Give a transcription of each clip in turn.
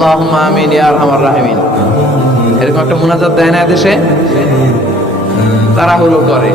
আল্লাহুম্মা আমিন ইয়া আরহামার রাহিমিন। এরকম একটা মুনাজাত দেয় না দেশে, তাড়াহুড়ো করে,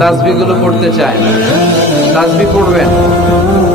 তাসবিহগুলো পড়তে চায় না। তাসবিহ পড়বেন,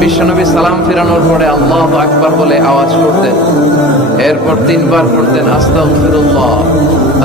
বিশ্বনবী সালাম ফিরানোর পরে আল্লাহু আকবার বলে আওয়াজ করতেন, এরপর 3 বার পড়তেন আস্তাগফিরুল্লাহ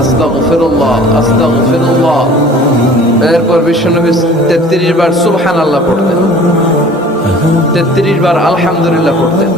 আস্তাগফিরুল্লাহ আস্তাগফিরুল্লাহ। এরপর বিশ্বনবী 33 বার সুবহানাল্লাহ পড়তেন, 33 বার আলহামদুলিল্লাহ পড়তেন,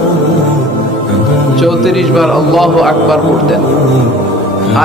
34 বার আল্লাহু আকবার পড়তেন,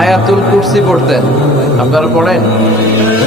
আয়াতুল কুরসি পড়তেন। আপনারা পড়েন?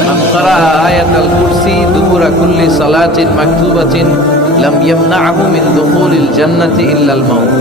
মান ক্বারা আয়াতুল কুরসি দুবুরা কুল্লি সালাতিন মাকতুবাতিন লাম ইয়ামনাহু মিন দুখুলিল জান্নাতি ইল্লাল মাউত।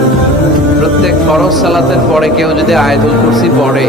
প্রত্যেক ফরজ সালাতের পরে কেউ যদি আয়াতুল কুরসি পড়ে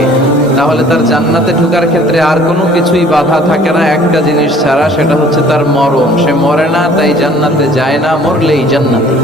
তাহলে তার জান্নাতে ঢোকার ক্ষেত্রে আর কোনো কিছুই বাধা থাকে না, একটা জিনিস ছাড়া, সেটা হচ্ছে তার মরণ। সে মরে না, তাই জান্নাতে যায় না, মরলেই জান্নাতে।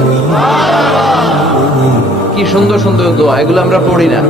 কি সুন্দর সুন্দর দোয়া, এগুলো আমরা পড়ি না।